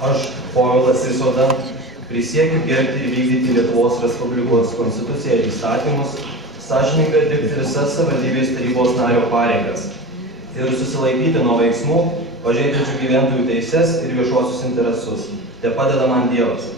Aš, Povilas Isoda, prisiekiu gerbti ir vykdyti Lietuvos Respublikos Konstituciją ir įstatymus, sąžiningai dirbti visas savivaldybės tarybos nario pareigas ir susilaikyti nuo veiksmų, pažeidžiančių gyventojų teises ir viešuosius interesus. Te padeda man Dievas.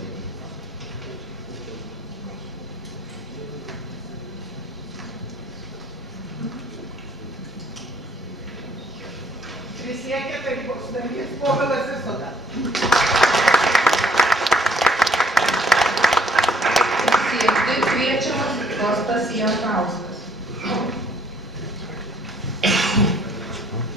Prisiekia tarybos narys Povilas Isoda.